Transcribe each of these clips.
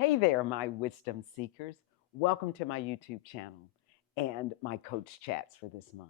Hey there, my wisdom seekers. Welcome to my YouTube channel and my coach chats for this month.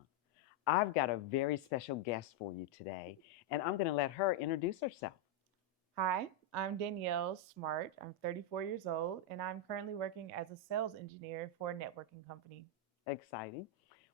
I've got a very special guest for you today, and I'm going to let her introduce herself. Hi, I'm Danielle Smart. I'm 34 years old, and I'm currently working as a sales engineer for a networking company. Exciting.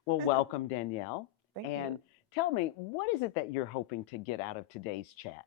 Well, welcome, Danielle. Thank you. And tell me, what is it that you're hoping to get out of today's chat?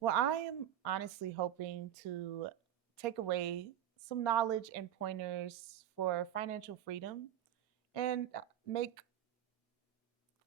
Well, I am honestly hoping to take away some knowledge and pointers for financial freedom and make,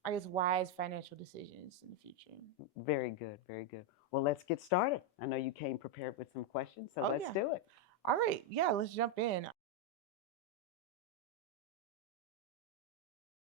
I guess, wise financial decisions in the future. Very good, very good. Well, let's get started. I know you came prepared with some questions, so Oh, let's yeah. do it. All right. Yeah, let's jump in.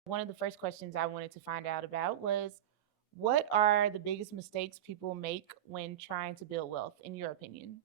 One of the first questions I wanted to find out about was what are the biggest mistakes people make when trying to build wealth, in your opinion?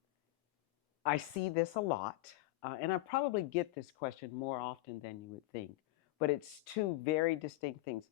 I see this a lot, and I probably get this question more often than you would think, but it's two very distinct things: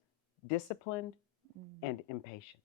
disciplined Mm, and impatience.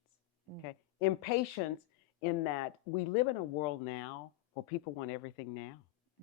mm, Okay? Impatience, in that we live in a world now where people want everything now.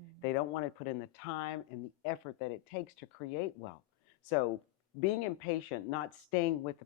mm. They don't want to put in the time and the effort that it takes to create wealth. So, being impatient, not staying with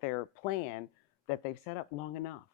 their plan that they've set up long enough,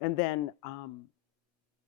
and then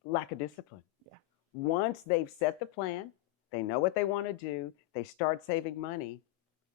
lack of discipline. Yeah. Once they've set the plan, they know what they want to do, they start saving money,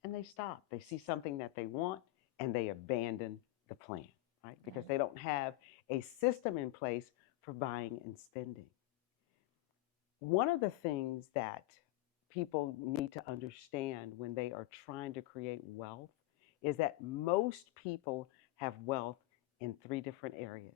and they stop. They see something that they want and they abandon the plan, right? Because Right. they don't have a system in place for buying and spending. One of the things that people need to understand when they are trying to create wealth is that most people have wealth in three different areas.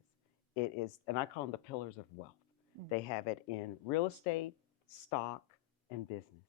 It is, and I call them the pillars of wealth. Mm, They have it in real estate, stock, and business.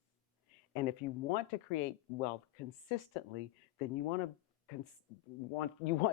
And if you want to create wealth consistently, then you want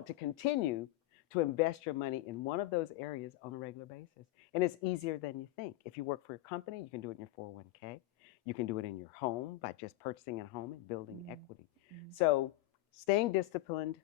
to continue to invest your money in one of those areas on a regular basis. And it's easier than you think. If you work for a company, you can do it in your 401k. You can do it in your home by just purchasing a home and building mm, equity. mm. So, staying disciplined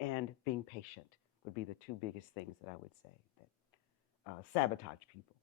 and being patient would be the two biggest things that I would say that sabotage people.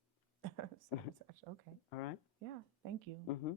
Sabotage. Okay. All right? Yeah. Thank you. Mm-hmm.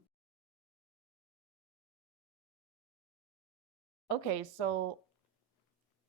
Okay. So,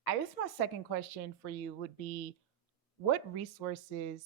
I guess my second question for you would be what resources,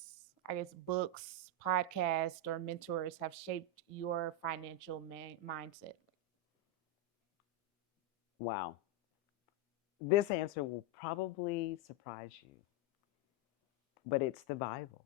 I guess, books, podcasts, or mentors have shaped your financial mindset? Wow. This answer will probably surprise you, but it's the Bible.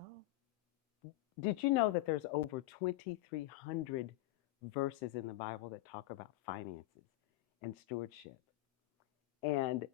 Oh, Did you know that there's over 2,300 verses in the Bible that talk about finances and stewardship? And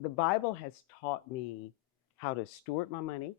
the Bible has taught me how to steward my money.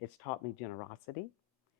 It's taught me generosity.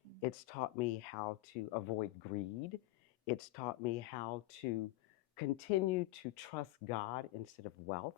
mm, It's taught me how to avoid greed. It's taught me how to continue to trust God instead of wealth.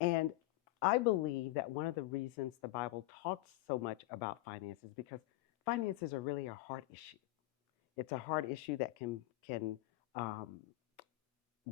And I believe that one of the reasons the Bible talks so much about finances because finances are really a heart issue. It's a heart issue that can um,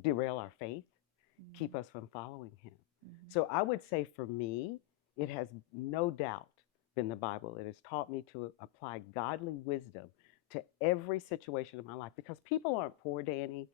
derail our faith, keep mm, us from following Him. mhm, So I would say for me, it has no doubt been the Bible. It has taught me to apply godly wisdom to every situation in my life because people aren't poor, Danny,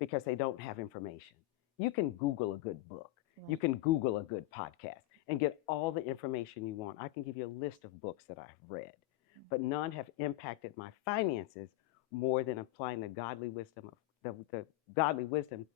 because they don't have information. You can Google a good book, you right. can Google a good podcast and get all the information you want. I can give you a list of books that I've read, Mm, but none have impacted my finances more than applying the godly wisdom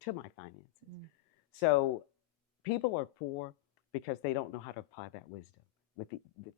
to my finances. mm, So people are poor because they don't know how to apply that wisdom.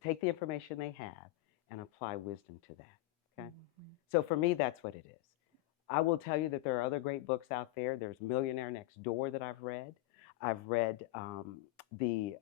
Take the information they have and apply wisdom to that. Okay. mhm, So for me, that's what it is. I will tell you that there are other great books out there. There's Millionaire Next Door that I've read. I've read the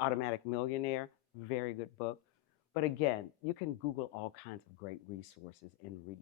Automatic Millionaire, very good book. But again, you can Google all kinds of great resources and read,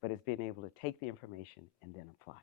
but it's being able to take the information and then apply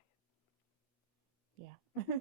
it. yeah.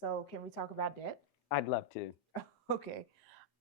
So, can we talk about debt? I'd love to. Okay.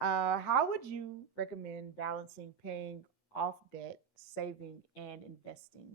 How would you recommend balancing paying off debt, saving, and investing?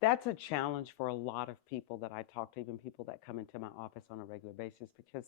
That's a challenge for a lot of people that I talk to, even people that come into my office on a regular basis, because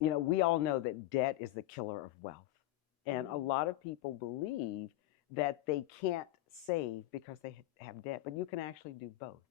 We all know that debt is the killer of wealth. And a Mm. lot of people believe that they can't save because they have debt, but you can actually do both.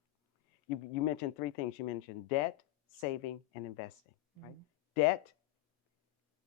You mentioned three things. You mentioned debt, saving, and investing, right? Mm. Debt,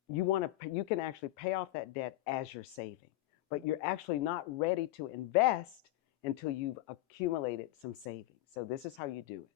you can actually pay off that debt as you're saving, but you're actually not ready to invest until you've accumulated some savings. So this is how you do it.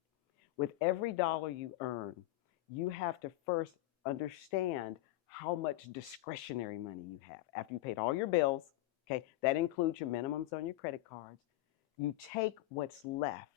With every dollar you earn, you have to first understand how much discretionary money you have. After you paid all your bills, okay, that includes your minimums on your credit cards, you take what's left.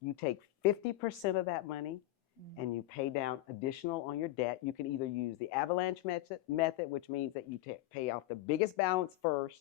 You take 50% of that money Mm. and you pay down additional on your debt. You can either use the avalanche method, which means that you pay off the biggest balance first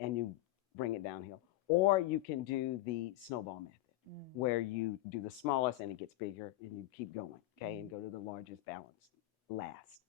and you bring it downhill, or you can do the snowball method Mm. where you do the smallest and it gets bigger and you keep going, okay, Mm. and go to the largest balance last.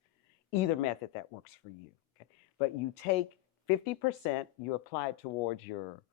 Either method that works for you, okay. But you take 50%, you apply it towards your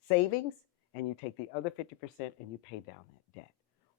savings, and you take the other 50% and you pay down that debt.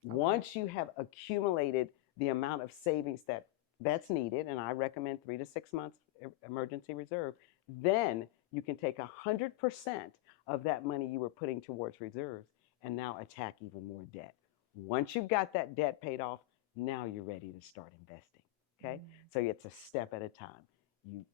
Okay. Once you have accumulated the amount of savings that's needed, and I recommend 3 to 6 months emergency reserve, then you can take 100% of that money you were putting towards reserves and now attack even more debt. Once you've got that debt paid off, now you're ready to start investing. Okay? Mm. So it's a step at a time.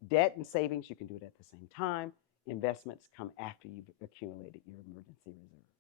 Debt and savings, you can do it at the same time. Investments come after you've accumulated your emergency reserves.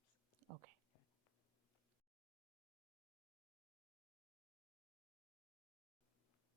Okay.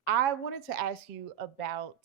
I wanted to ask you about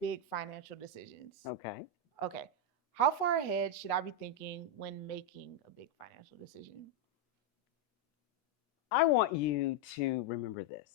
big financial decisions. Okay. Okay. How far ahead should I be thinking when making a big financial decision? I want you to remember this.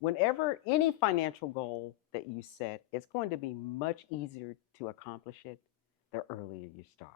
Whenever any financial goal that you set, it's going to be much easier to accomplish it the earlier you start.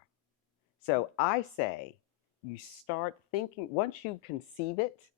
So I say you start thinking, once you conceive it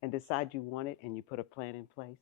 and decide you want it and you put a plan in place,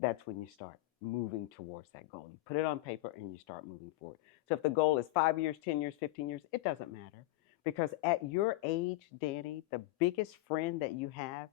that's when you start moving towards that goal. You put it on paper and you start moving forward. So if the goal is 5 years, 10 years, 15 years, it doesn't matter. Because at your age, Danny, the biggest friend that you have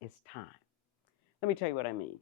is time. Let me tell you what I mean.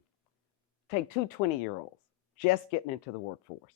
Take two 20-year-olds just getting into the workforce.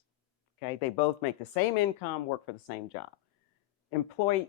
Okay, they both make the same income, work for the same job. Employee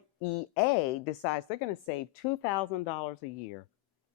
A decides they're going to save $2,000 a year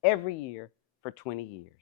every year for 20 years.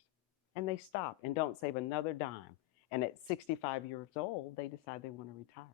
And they stop and don't save another dime. And at 65 years old, they decide they want to retire.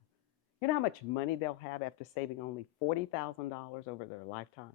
You know how much money they'll have after saving only $40,000 over their lifetime?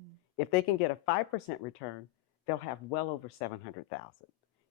Mm. If they can get a 5% return, they'll have well over 700,000.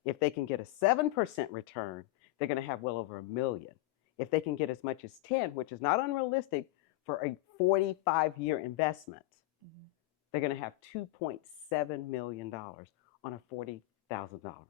If they can get a 7% return, they're going to have well over a million. If they can get as much as 10, which is not unrealistic for a 45-year investment, Mhm. they're going to have $2.7 million on a $40,000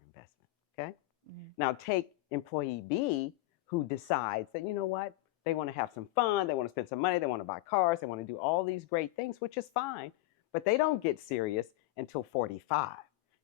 investment. Okay? Mhm. Now take employee B who decides that, you know what, they want to have some fun, they want to spend some money, they want to buy cars, they want to do all these great things, which is fine, but they don't get serious until 45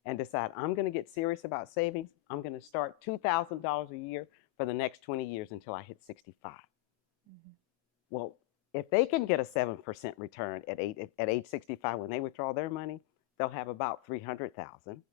and decide, I'm going to get serious about savings. I'm going to start $2,000 a year for the next 20 years until I hit 65. Mhm. Well, if they can get a 7% return at age 65 when they withdraw their money, they'll have about 300,000.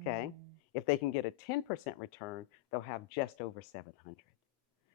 Okay? Mm. If they can get a 10% return, they'll have just over 700.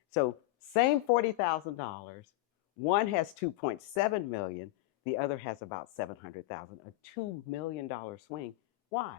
So, same $40,000, one has 2.7 million, the other has about 700,000, a $2 million swing. Why?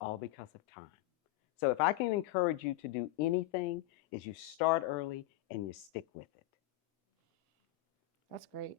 All because of time. So, if I can encourage you to do anything, is you start early and you stick with it. That's great.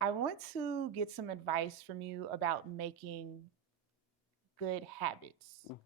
I want to get some advice from you about making good habits. Mhm.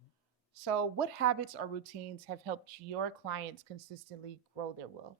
So, what habits or routines have helped your clients consistently grow their wealth?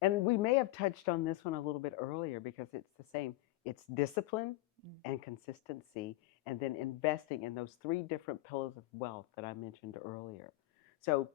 And we may have touched on this one a little bit earlier because it's the same. It's discipline Mm. and consistency, and then investing in those three different pillars of wealth that I mentioned earlier. So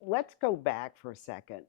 let's go back for a second.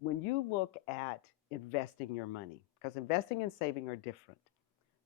When you look at investing your money, because investing and saving are different,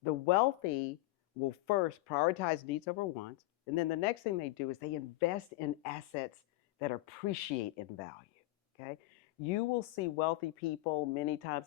the wealthy will first prioritize needs over wants, and then the next thing they do is they invest in assets that appreciate in value. Okay? You will see wealthy people many times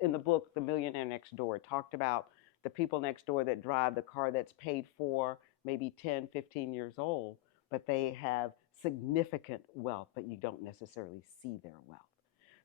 in the book, The Millionaire Next Door. It talked about the people next door that drive the car that's paid for, maybe 10, 15 years old, but they have significant wealth, but you don't necessarily see their wealth.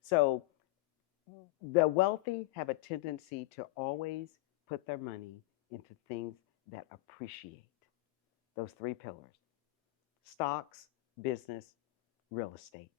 So the wealthy have a tendency to always put their money into things that appreciate. Those three pillars: stocks, business, real estate.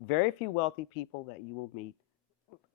Very few wealthy people that you will meet,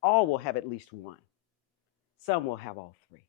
all will have at least one. Some will have all three.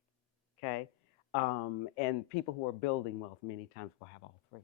Okay. And people who are building wealth many times will have all three.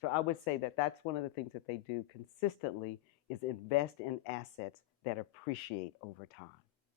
So I would say that that's one of the things that they do consistently is invest in assets that appreciate over time.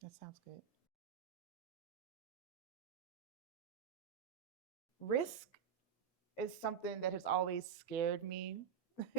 That sounds good. Risk is something that has always scared me,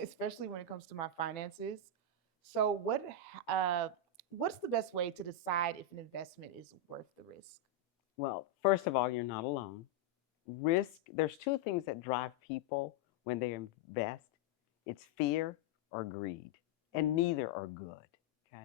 especially when it comes to my finances. So, what's the best way to decide if an investment is worth the risk? Well, first of all, you're not alone. Risk, there's two things that drive people when they invest: it's fear or greed, and neither are good. Okay.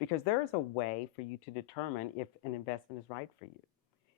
Because there is a way for you to determine if an investment is right for you.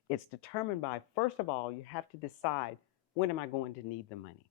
It's determined by, first of all, you have to decide, when am I going to need the money?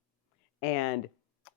And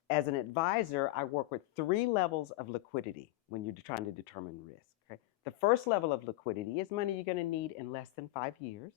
as an advisor, I work with three levels of liquidity when you're trying to determine risk. Okay? The first level of liquidity is money you're going to need in less than 5 years,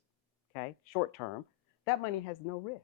okay, short term. That money has no risk.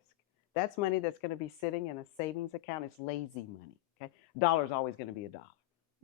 That's money that's going to be sitting in a savings account. It's lazy money. Okay, dollar is always going to be a dollar.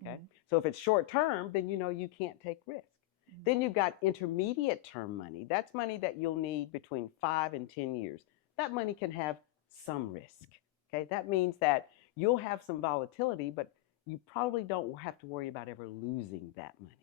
Okay, mm-hmm. So if it's short term, then you know you can't take risk. Mm-hmm. Then you've got intermediate term money. That's money that you'll need between 5 and 10 years. That money can have some risk. Okay, that means that you'll have some volatility, but you probably don't have to worry about ever losing that money.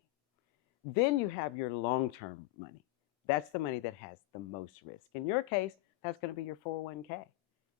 Then you have your long-term money. That's the money that has the most risk. In your case, that's going to be your 401k.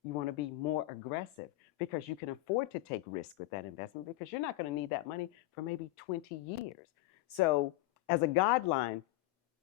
You want to be more aggressive because you can afford to take risk with that investment because you're not going to need that money for maybe 20 years. So, as a guideline,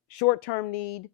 short-term need,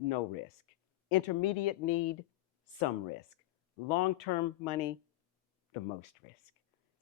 no risk. Intermediate need, some risk. Long-term money, the most risk.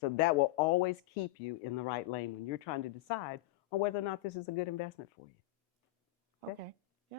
So that will always keep you in the right lane when you're trying to decide on whether or not this is a good investment for you. Okay. Yeah.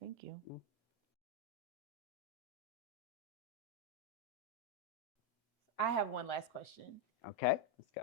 Thank you. Mm-hmm. I have one last question. Okay, let's go.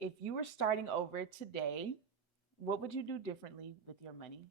If you were starting over today, what would you do differently with your money?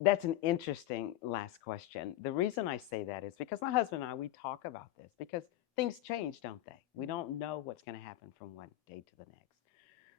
That's an interesting last question. The reason I say that is because my husband and I, we talk about this because things change, don't they? We don't know what's going to happen from one day to the next.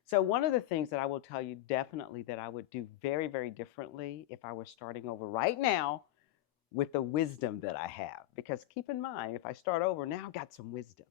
So one of the things that I will tell you definitely that I would do very, very differently if I were starting over right now with the wisdom that I have, because keep in mind, if I start over now, I've got some wisdom.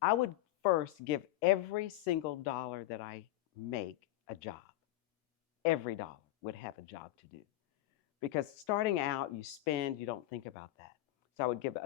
I would first give every single dollar that I make a job. Every dollar would have a job to do. Because starting out, you spend, you don't think about that. So I would give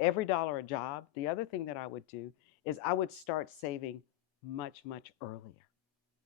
every dollar a job. The other thing that I would do is I would start saving much, much earlier.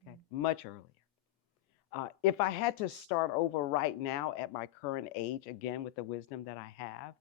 Okay, much earlier. If I had to start over right now at my current age, again, with the wisdom that I have,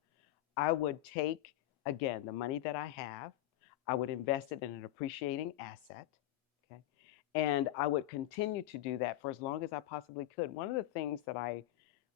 I would take, again, the money that I have, I would invest it in an appreciating asset, okay? And I would continue to do that for as long as I possibly could. One of the things that I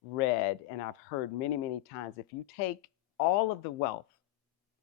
read and I've heard many, many times, if you take all of the wealth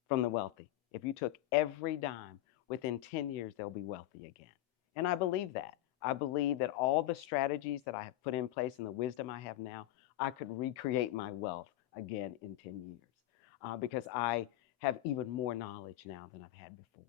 from the wealthy, if you took every dime, within 10 years, they'll be wealthy again. And I believe that. I believe that all the strategies that I have put in place and the wisdom I have now, I could recreate my wealth again in 10 years because I have even more knowledge now than I've had before.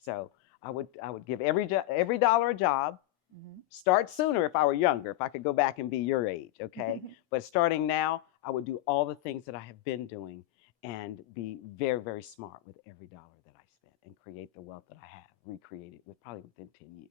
So I would give every dollar a job. Mm-hmm. Start sooner if I were younger, if I could go back and be your age, okay? But starting now, I would do all the things that I have been doing and be very, very smart with every dollar that I spent and create the wealth that I have, recreate it with probably within 10 years.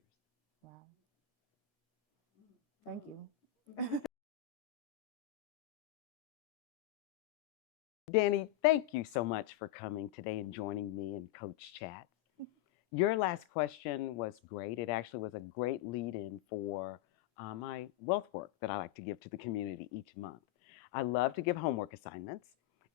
Wow. Thank you. Danny, thank you so much for coming today and joining me in Coach Chat. Your last question was great. It actually was a great lead-in for my wealth work that I like to give to the community each month. I love to give homework assignments.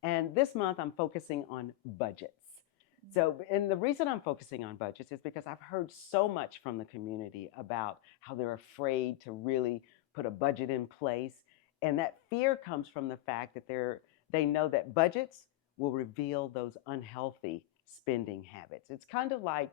And this month, I'm focusing on budgets. So, and the reason I'm focusing on budgets is because I've heard so much from the community about how they're afraid to really put a budget in place. And that fear comes from the fact that they know that budgets will reveal those unhealthy spending habits. It's kind of like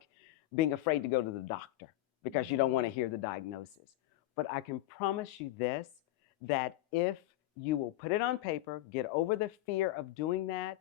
being afraid to go to the doctor because you don't want to hear the diagnosis. But I can promise you this, that if you will put it on paper, get over the fear of doing that,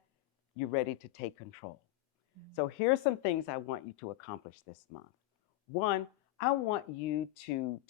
you're ready to take control. So here's some things I want you to accomplish this month. One, I want you to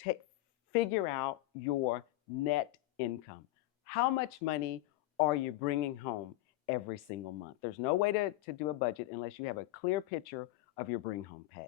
figure out your net income. How much money are you bringing home every single month? There's no way to do a budget unless you have a clear picture of your bring home pay.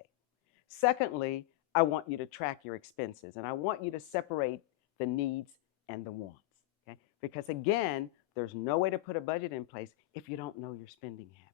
Secondly, I want you to track your expenses and I want you to separate the needs and the wants. Okay? Because again, there's no way to put a budget in place if you don't know your spending habits.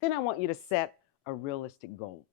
Then I want you to set a realistic goal.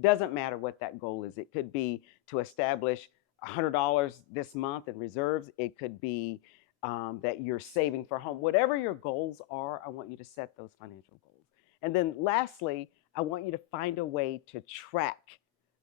Doesn't matter what that goal is. It could be to establish $100 this month in reserves. It could be that you're saving for home. Whatever your goals are, I want you to set those financial goals. And then lastly, I want you to find a way to track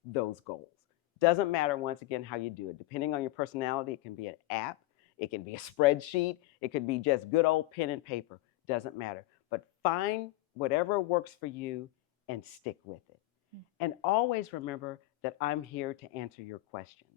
those goals. Doesn't matter, once again, how you do it. Depending on your personality, it can be an app, it can be a spreadsheet, it could be just good old pen and paper. Doesn't matter. But find whatever works for you and stick with it. And always remember that I'm here to answer your questions.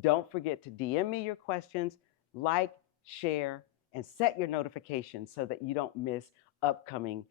Don't forget to DM me your questions, like, share, and set your notifications so that you don't miss upcoming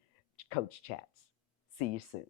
coach chats. See you soon.